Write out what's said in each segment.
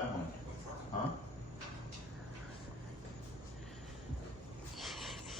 that one? Huh?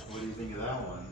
What do you think of that one?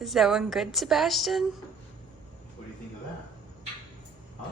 Is that one good, Sebastian? What do you think of that? Huh?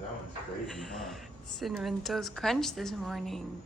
That one's crazy, huh? Cinnamon Toast Crunch this morning.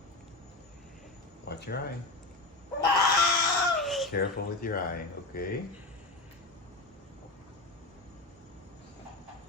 Watch your eye. Careful with your eye, okay?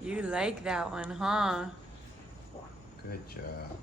You like that one, huh? Good job.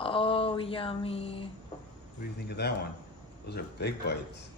Oh, yummy. What do you think of that one? Those are big bites.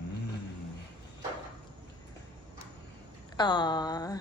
Mmm. Aw.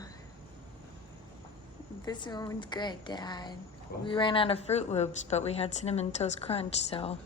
This one's good, Dad. Cool. We ran out of Fruit Loops, but we had Cinnamon Toast Crunch, so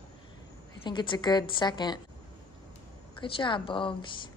I think it's a good second. Good job, Bogues.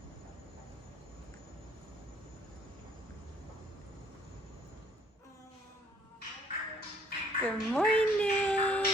Good morning.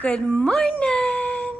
Good morning.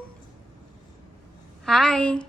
Hi.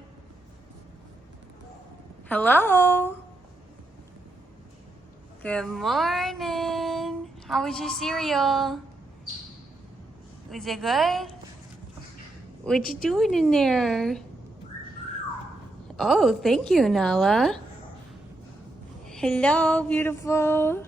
Hello. Good morning. How was your cereal? Was it good? What you doing in there? Oh, thank you, Nala. Hello, beautiful.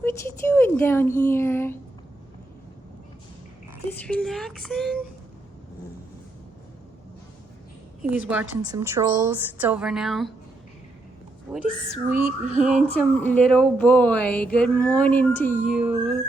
What you doing down here? Just relaxing? He was watching some trolls. It's over now. What a sweet, handsome little boy. Good morning to you.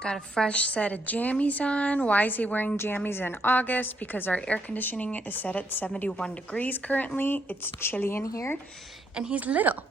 Got a fresh set of jammies on. Why is he wearing jammies in August? Because our air conditioning is set at 71 degrees currently. It's chilly in here. And he's little.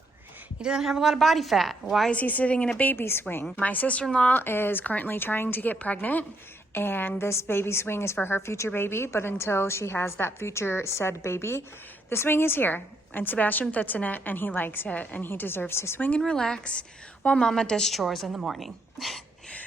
He doesn't have a lot of body fat. Why is he sitting in a baby swing? My sister-in-law is currently trying to get pregnant, and this baby swing is for her future baby, but until she has that future said baby, the swing is here, and Sebastian fits in it, and he likes it, and he deserves to swing and relax while Mama does chores in the morning.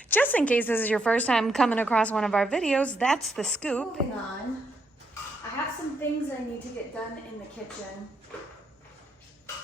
Just in case this is your first time coming across one of our videos, that's the scoop. Moving on, I have some things I need to get done in the kitchen,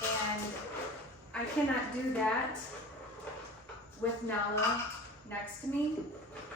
and I cannot do that with Nala next to me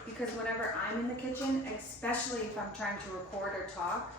because whenever I'm in the kitchen, especially if I'm trying to record or talk,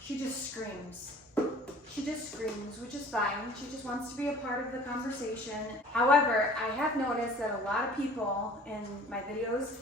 she just screams. She just screams, which is fine. She just wants to be a part of the conversation. However, I have noticed that a lot of people in my videos,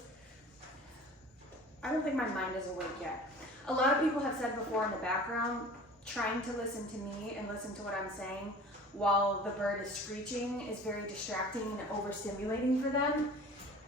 I don't think my mind is awake yet. A lot of people have said before in the background, trying to listen to me and listen to what I'm saying while the bird is screeching is very distracting and overstimulating for them.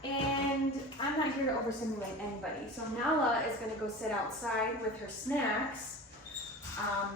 And I'm not here to overstimulate anybody. So Nala is gonna go sit outside with her snacks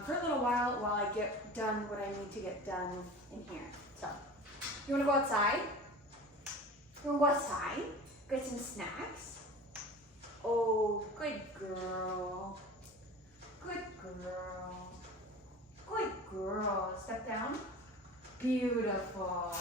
for a little while I get done what I need to get done in here. So, you wanna go outside? You wanna go outside? Get some snacks? Oh, good girl. Good girl. Good girl. Step down. Beautiful.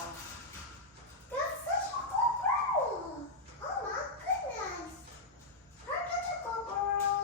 That's such a good girl. Oh my goodness. Her such a good girl.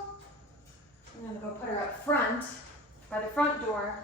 I'm gonna go put her up front by the front door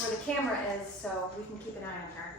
where the camera is so we can keep an eye on her.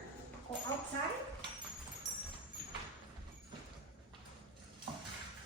Go outside.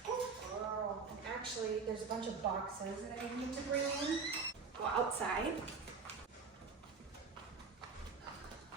Good girl. And actually, there's a bunch of boxes that I need to bring in. Go outside.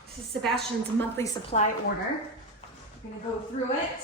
This is Sebastian's monthly supply order. We're gonna go through it.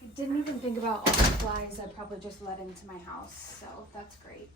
I didn't even think about all the flies I probably just let into my house, so that's great.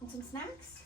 And some snacks.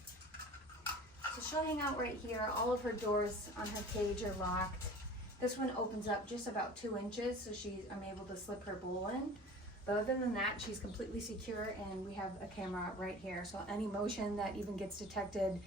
So she'll hang out right here. All of her doors on her cage are locked. This one opens up just about 2 inches, so I'm able to slip her bowl in. But other than that, she's completely secure, and we have a camera right here. So any motion that even gets detected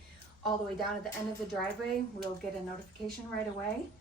all the way down at the end of the driveway, we'll get a notification right away.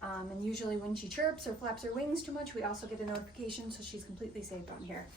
And usually when she chirps or flaps her wings too much, we also get a notification, so she's completely safe down here.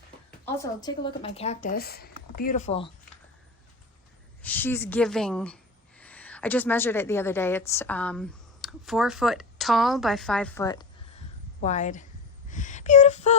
Also, take a look at my cactus. Beautiful. She's giving. I just measured it the other day. It's 4 foot tall by 5 foot wide. Beautiful.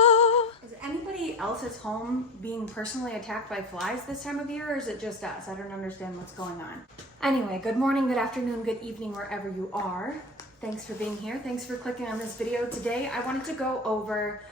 Is anybody else's home being personally attacked by flies this time of year, or is it just us? I don't understand what's going on. Anyway, good morning, good afternoon, good evening, wherever you are. Thanks for being here. Thanks for clicking on this video today. I wanted to go over,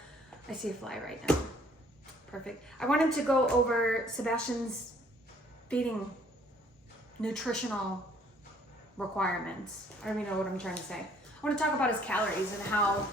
I see a fly right now. Perfect. I wanted to go over Sebastian's feeding nutritional requirements. I don't even know what I'm trying to say. I want to talk about his calories and how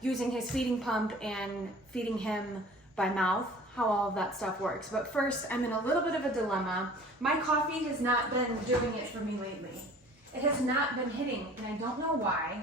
using his feeding pump and feeding him by mouth, how all of that stuff works. But first, I'm in a little bit of a dilemma. My coffee has not been doing it for me lately. It has not been hitting, and I don't know why.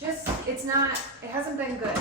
It hasn't been good.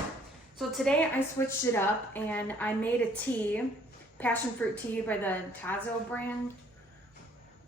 So today I switched it up and I made a tea, passion fruit tea by the Tazo brand.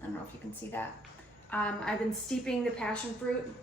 I don't know if you can see that. I've been steeping the passion fruit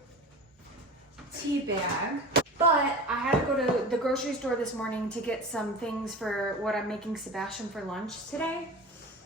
tea bag, but I had to go to the grocery store this morning to get some things for what I'm making Sebastian for lunch today.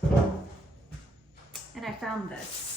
And I found this.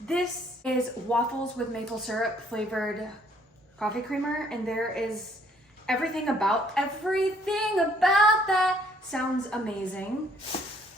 This is waffles with maple syrup flavored coffee creamer, and there is everything about that sounds amazing.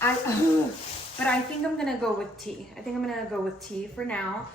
But I think I'm gonna go with tea. I think I'm gonna go with tea for now.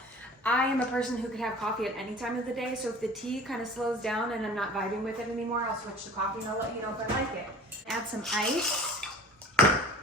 I am a person who could have coffee at any time of the day, so if the tea kind of slows down and I'm not vibing with it anymore, I'll switch to coffee and I'll let you know if I like it. Add some ice,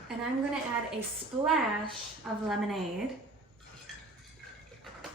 and I'm gonna add a splash of lemonade.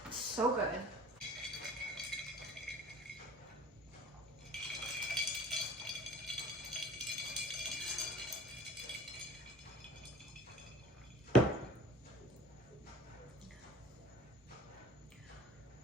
So good.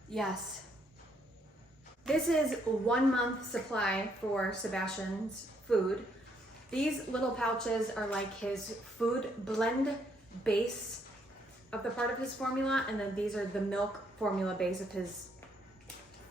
Yes. This is 1 month supply for Sebastian's food. These little pouches are like his food blend base of the part of his formula, and then these are the milk formula base of his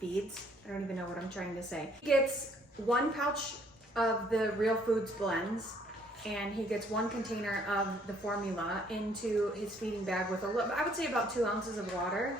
feeds. I don't even know what I'm trying to say. He gets 1 pouch of the Real Foods blends, and he gets 1 container of the formula into his feeding bag with I would say about 2 ounces of water.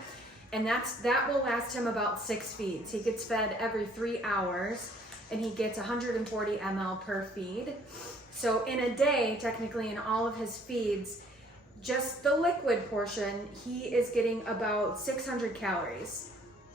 And that will last him about 6 feeds. He gets fed every 3 hours, and he gets 140 ml per feed. So in a day, technically in all of his feeds, just the liquid portion, he is getting about 600 calories.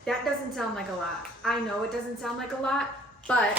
That doesn't sound like a lot. I know it doesn't sound like a lot, but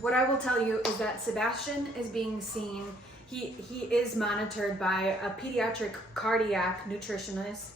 what I will tell you is that Sebastian is being seen, he is monitored by a pediatric cardiac nutritionist,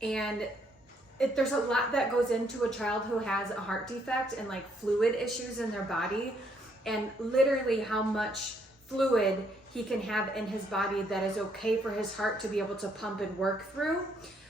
and there's a lot that goes into a child who has a heart defect and like fluid issues in their body, and literally how much fluid he can have in his body that is okay for his heart to be able to pump and work through.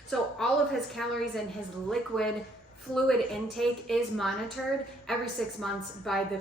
So all of his calories and his liquid fluid intake is monitored every 6 months by the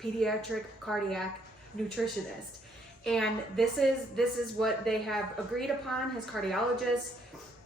pediatric cardiac nutritionist. And this is what they have agreed upon, his cardiologist,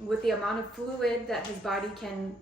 with the amount of fluid that his body can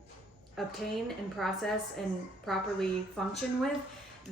obtain and process and properly function with.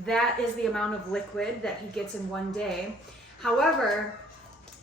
That is the amount of liquid that he gets in 1 day. However,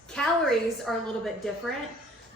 calories are a little bit different.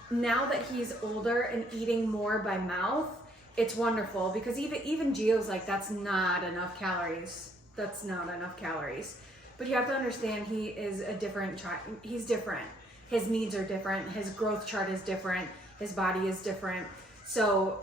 Now that he's older and eating more by mouth, it's wonderful, because even Gio's like, that's not enough calories. That's not enough calories. But you have to understand, he is a different child. He's different. His needs are different. His growth chart is different. His body is different. So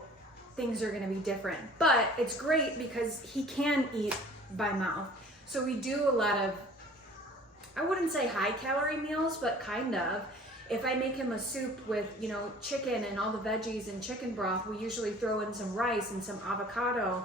things are gonna be different. But it's great because he can eat by mouth. So we do a lot of, I wouldn't say high calorie meals, but kind of. If I make him a soup with, chicken and all the veggies and chicken broth, we usually throw in some rice and some avocado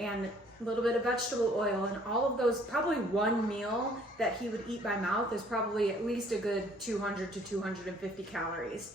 and a little bit of vegetable oil, and all of those, probably 1 meal that he would eat by mouth is probably at least a good 200 to 250 calories.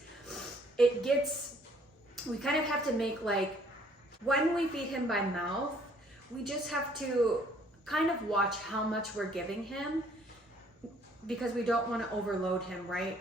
We kind of have to make, like, when we feed him by mouth, we just have to kind of watch how much we're giving him, because we don't want to overload him, right?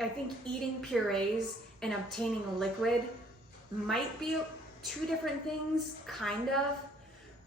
I think eating purees and obtaining a liquid might be 2 different things, kind of,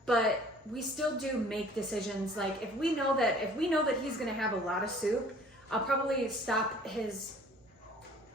but we still do make decisions. Like if we know that he's gonna have a lot of soup, I'll probably stop his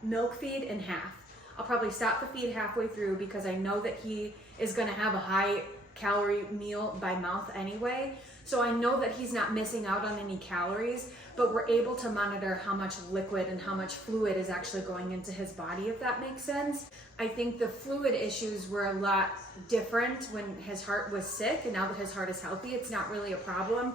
milk feed in half. I'll probably stop the feed halfway through because I know that he is gonna have a high calorie meal by mouth anyway. So I know that he's not missing out on any calories, but we're able to monitor how much liquid and how much fluid is actually going into his body, if that makes sense. I think the fluid issues were a lot different when his heart was sick, and now that his heart is healthy, it's not really a problem.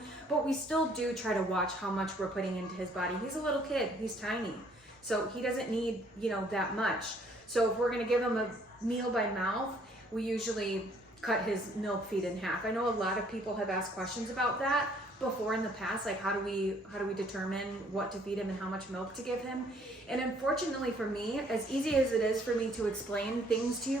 But we still do try to watch how much we're putting into his body. He's a little kid, he's tiny. So he doesn't need, that much. So if we're gonna give him a meal by mouth, we usually cut his milk feed in half. I know a lot of people have asked questions about that before in the past, like how do we determine what to feed him and how much milk to give him? And unfortunately for me, as easy as it is for me to explain things to you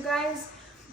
guys,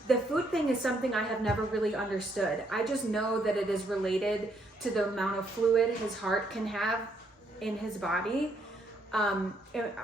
the food thing is something I have never really understood. I just know that it is related to the amount of fluid his heart can have in his body.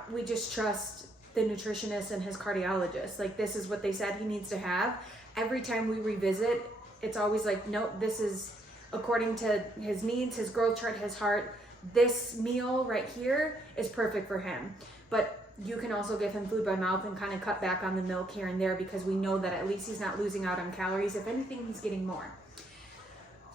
We just trust the nutritionist and his cardiologist. Like, this is what they said he needs to have. Every time we revisit, it's always like, nope, this is according to his needs, his growth chart, his heart. This meal right here is perfect for him. But you can also give him food by mouth and kind of cut back on the milk here and there, because we know that at least he's not losing out on calories. If anything, he's getting more.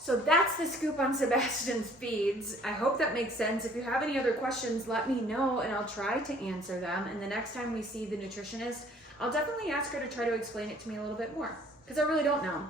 So that's the scoop on Sebastian's feeds. I hope that makes sense. If you have any other questions, let me know and I'll try to answer them. And the next time we see the nutritionist, I'll definitely ask her to try to explain it to me a little bit more, because I really don't know.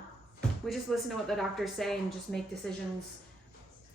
We just listen to what the doctors say and just make decisions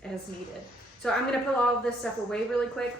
as needed. So I'm gonna put all of this stuff away really quick.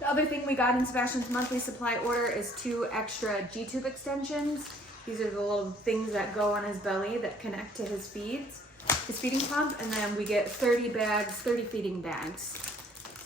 The other thing we got in Sebastian's monthly supply order is 2 extra G-tube extensions. These are the little things that go on his belly that connect to his feeds, his feeding pump, and then we get 30 bags, 30 feeding bags.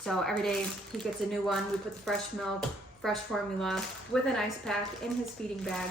So every day he gets a new one. We put the fresh milk, fresh formula with an ice pack in his feeding bag.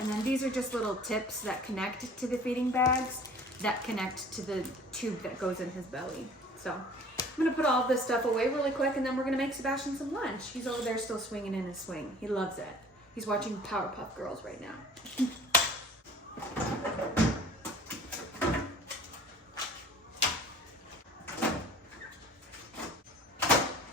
And then these are just little tips that connect to the feeding bags that connect to the tube that goes in his belly. So I'm gonna put all of this stuff away really quick, and then we're gonna make Sebastian some lunch. He's over there still swinging in his swing. He loves it. He's watching Powerpuff Girls right now.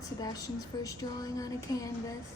Sebastian's first drawing on a canvas.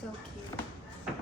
So cute.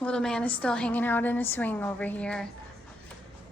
Little man is still hanging out in a swing over here.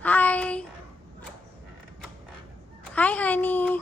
Hi. Hi, honey.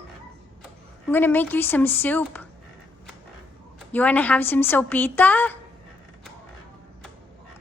I'm gonna make you some soup. You wanna have some sopita?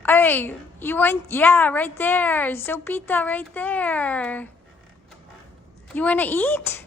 Hey, you want, yeah, right there. Sopita right there. You wanna eat?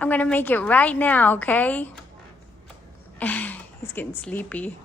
I'm gonna make it right now, okay? He's getting sleepy.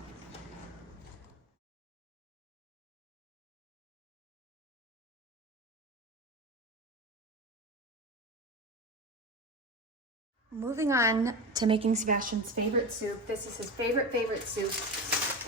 Moving on to making Sebastian's favorite soup. This is his favorite soup.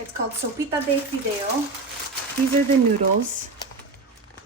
It's called sopita de fideo. These are the noodles.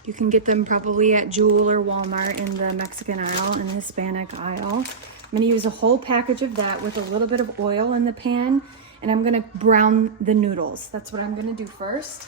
You can get them probably at Jewel or Walmart in the Mexican aisle and the Hispanic aisle. I'm gonna use a whole package of that with a little bit of oil in the pan, and I'm gonna brown the noodles. That's what I'm gonna do first.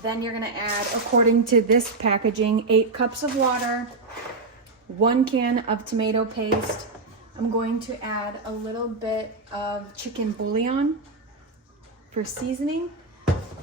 Then you're gonna add, according to this packaging, 8 cups of water, 1 can of tomato paste. I'm going to add a little bit of chicken bouillon for seasoning.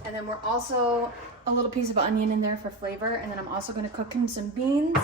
And then we're also a little piece of onion in there for flavor. And then I'm also gonna cook him some beans.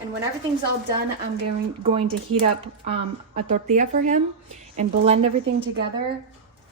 And when everything's all done, I'm going to heat up a tortilla for him and blend everything together.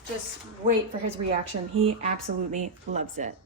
Just wait for his reaction. He absolutely loves it.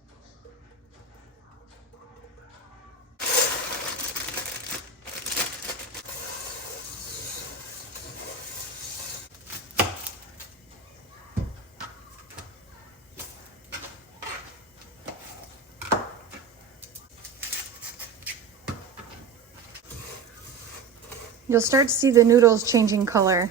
You'll start to see the noodles changing color.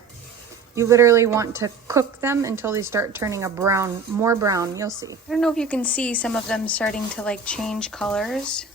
You literally want to cook them until they start turning a brown, more brown. You'll see. I don't know if you can see some of them starting to like change colors.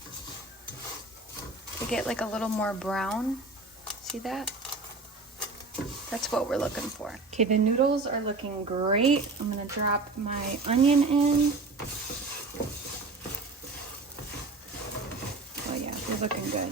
They get like a little more brown. See that? That's what we're looking for. Okay, the noodles are looking great. I'm gonna drop my onion in. Oh yeah, they're looking good.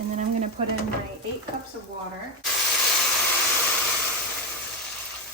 And then I'm gonna put in my 8 cups of water.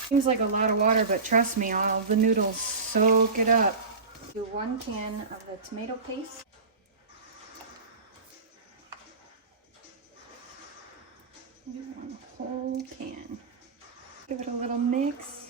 Seems like a lot of water, but trust me, all the noodles soak it up. Do 1 can of the tomato paste. Do 1 whole can. Give it a little mix.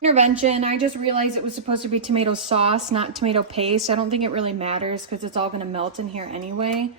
Intervention, I just realized it was supposed to be tomato sauce, not tomato paste. I don't think it really matters because it's all gonna melt in here anyway.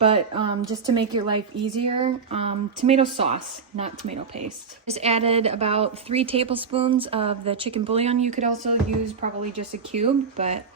But just to make your life easier, tomato sauce, not tomato paste. Just added about 3 tablespoons of the chicken bouillon. You could also use probably just a cube, but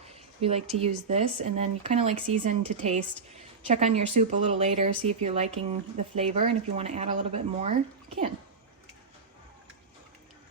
we like to use this. And then you kind of like season to taste. Check on your soup a little later, see if you're liking the flavor, and if you want to add a little bit more, you can.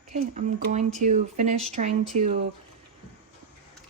Okay, I'm going to finish trying to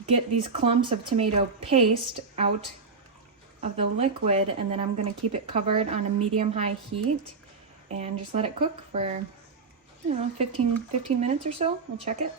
get these clumps of tomato paste out of the liquid, and then I'm gonna keep it covered on a medium-high heat and just let it cook for, I don't know, 15 minutes or so. We'll check it.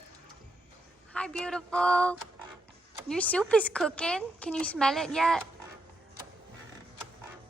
Hi, beautiful. Your soup is cooking. Can you smell it yet?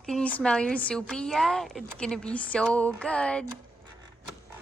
Can you smell your soupy yet? It's gonna be so good.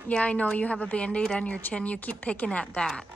Yeah, I know you have a Band-Aid on your chin. You keep picking at that.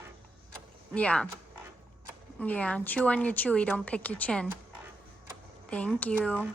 Yeah. Yeah, chew on your chewy. Don't pick your chin. Thank you.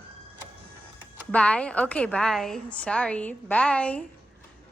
Bye? Okay, bye. Sorry. Bye.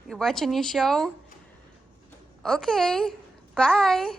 You watching your show? Okay. Bye.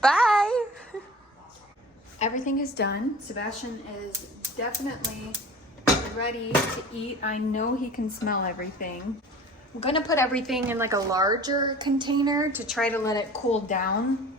Bye. Everything is done. Sebastian is definitely ready to eat. I know he can smell everything. I'm gonna put everything in like a larger container to try to let it cool down.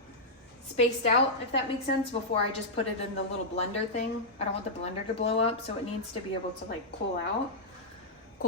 Spaced out, if that makes sense, before I just put it in the little blender thing. I don't want the blender to blow up, so it needs to be able to like cool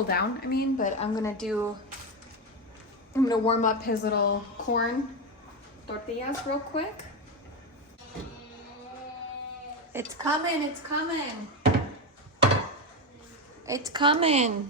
down, I mean. But I'm gonna warm up his little corn tortillas real quick. It's coming, it's coming. It's coming.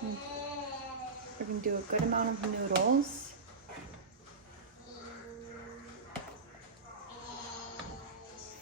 We're gonna do a good amount of noodles.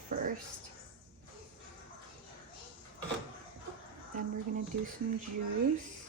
First. Then we're gonna do some juice.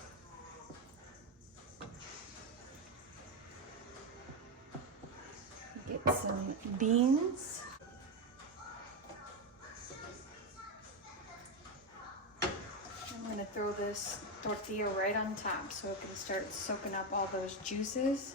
Get some beans. I'm gonna throw this tortilla right on top so it can start soaking up all those juices.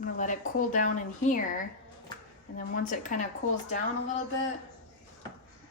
I'm gonna let it cool down in here. And then once it kind of cools down a little bit,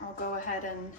I'll go ahead and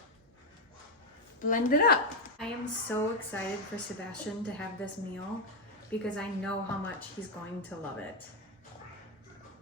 blend it up. I am so excited for Sebastian to have this meal because I know how much he's going to love it.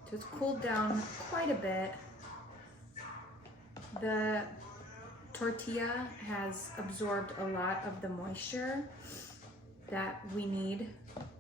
So it's cooled down quite a bit. The tortilla has absorbed a lot of the moisture that we need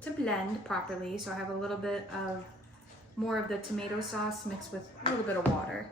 to blend properly. So I have a little bit of more of the tomato sauce mixed with a little bit of water.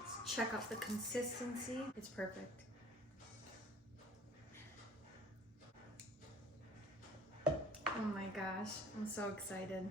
Let's check out the consistency. It's perfect. Oh my gosh, I'm so excited.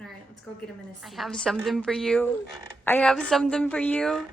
All right, let's go get him in his seat. I have something for you. I have something for you.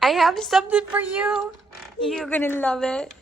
I have something for you. You're gonna love it.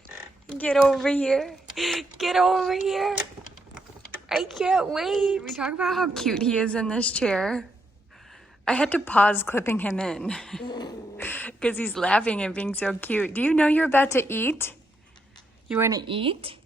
Get over here. Get over here. I can't wait. Can we talk about how cute he is in this chair? I had to pause clipping him in because he's laughing and being so cute. Do you know you're about to eat? You want to eat?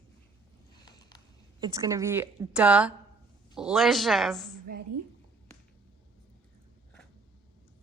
It's gonna be delicious. Ready?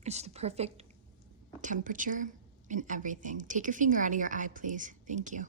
It's the perfect temperature and everything. Take your finger out of your eye, please. Thank you.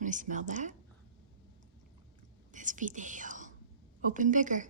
Want to smell that? That's video. Open bigger.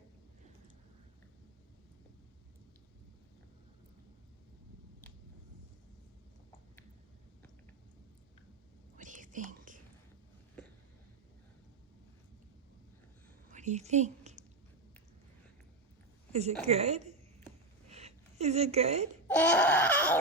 What do you think? What do you think? Is it good? Is it good?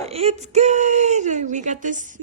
It's good. We got this.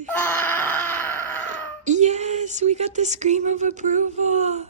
Yes, we got the scream of approval.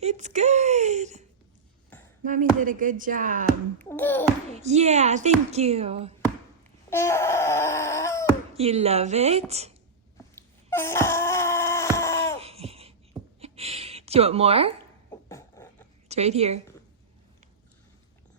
It's good. Mommy did a good job. Yeah, thank you. You love it? Do you want more? It's right here.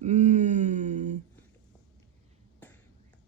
Mmm.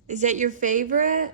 Is that your favorite?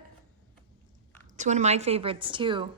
It's one of my favorites too.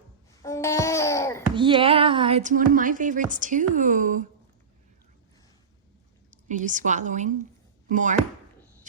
Yeah, it's one of my favorites too. Are you swallowing? More? Do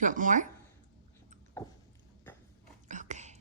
you want more? Okay.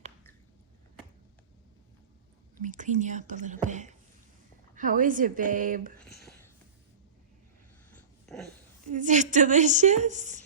Let me clean you up a little bit. How is it, babe? Is it delicious?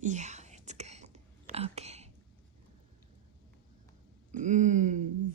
Yeah, it's good. Okay. Mmm.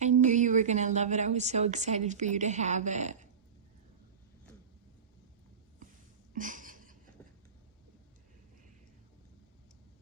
I knew you were gonna love it. I was so excited for you to have it.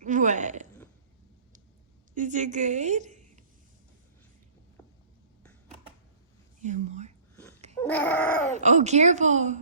What? Is it good? You want more? Okay. Oh, careful.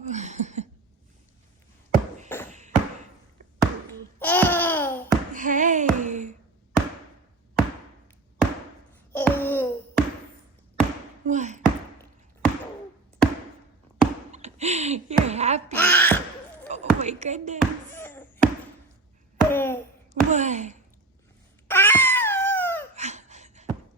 Hey. What? You're happy. Oh my goodness. What?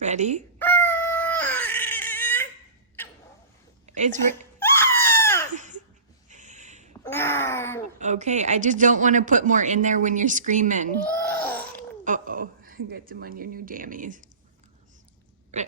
Ready? It's okay, I just don't want to put more in there when you're screaming. Uh-oh, I got some on your new jammies.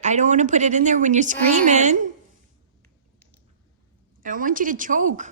I don't want to put it in there when you're screaming. I don't want you to choke.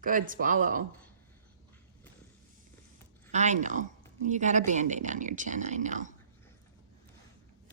Good, swallow. I know. You got a Band-Aid on your chin, I know.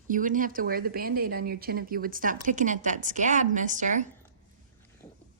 You wouldn't have to wear the Band-Aid on your chin if you would stop picking at that scab, mister.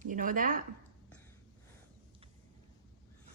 You know that?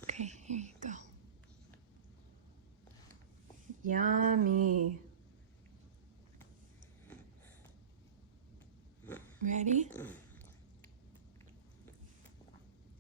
Okay, here you go. Yummy. Ready?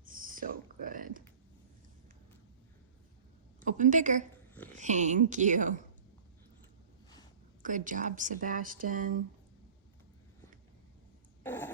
So good. Open bigger. Thank you. Good job, Sebastian.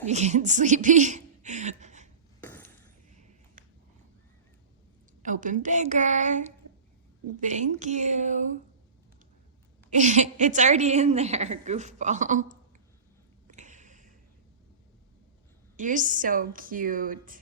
You getting sleepy? Open bigger. Thank you. It's already in there, goofball. You're so cute.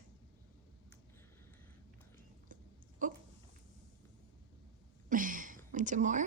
Oh. Want some more?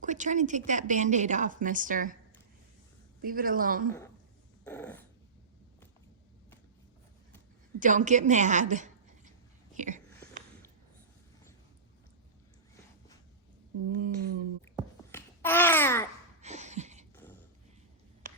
Quit trying to take that Band-Aid off, mister. Leave it alone. Don't get mad. Here.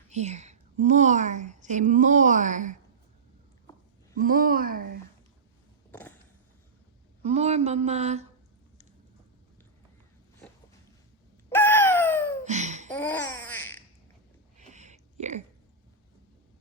Here. More. Say more. More. More, mama. Here.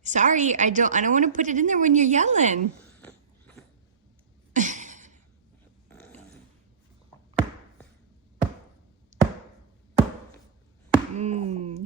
Sorry, I don't want to put it in there when you're yelling.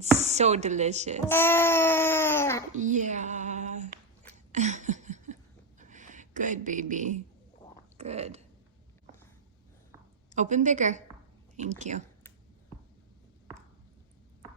So delicious. Yeah. Good, baby. Good. Open bigger. Thank you.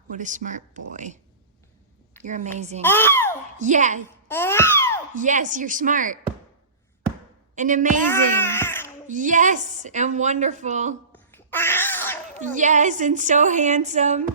What a smart boy. You're amazing. Yeah. Yes, you're smart. And amazing. Yes, and wonderful. Yes, and so handsome.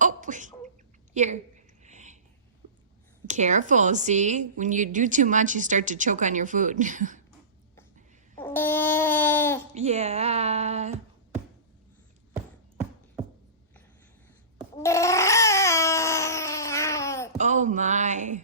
Oh, here. Careful, see? When you do too much, you start to choke on your food. Yeah. Oh my.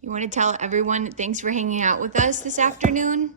You want to tell everyone thanks for hanging out with us this afternoon?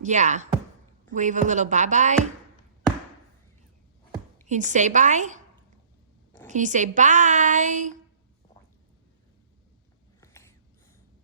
Yeah. Wave a little bye-bye. Can you say bye? Can you say bye?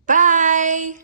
Bye.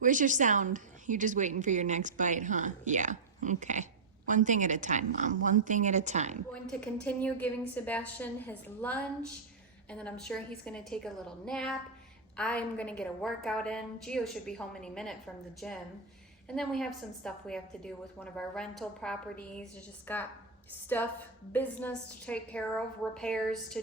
Where's your sound? You're just waiting for your next bite, huh? Yeah. Okay. One thing at a time, Mom. One thing at a time. I'm going to continue giving Sebastian his lunch, and then I'm sure he's going to take a little nap. I'm going to get a workout in. Gio should be home any minute from the gym. And then we have some stuff we have to do with one of our rental properties. We just got stuff, business to take care of, repairs to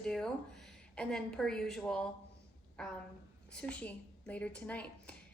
do. And then per usual, sushi later tonight.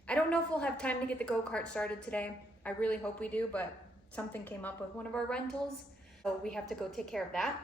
I don't know if we'll have time to get the go-kart started today. I really hope we do, but something came up with one of our rentals, so we have to go take care of that.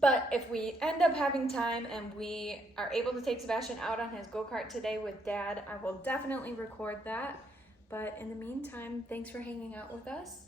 But if we end up having time and we are able to take Sebastian out on his go-kart today with Dad, I will definitely record that. But in the meantime, thanks for hanging out with us.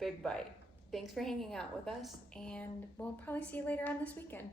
Big bite. Thanks for hanging out with us, and we'll probably see you later on this weekend.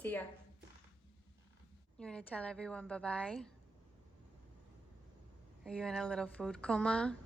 See ya. You want to tell everyone bye-bye? Are you in a little food coma?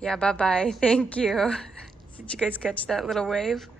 Yeah, bye-bye. Thank you. Did you guys catch that little wave?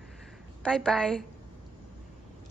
Bye-bye.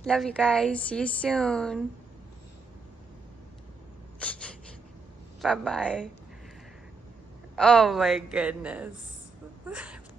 Love you guys. See you soon. Bye-bye. Oh my goodness.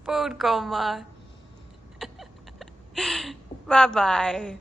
Food coma. Bye-bye.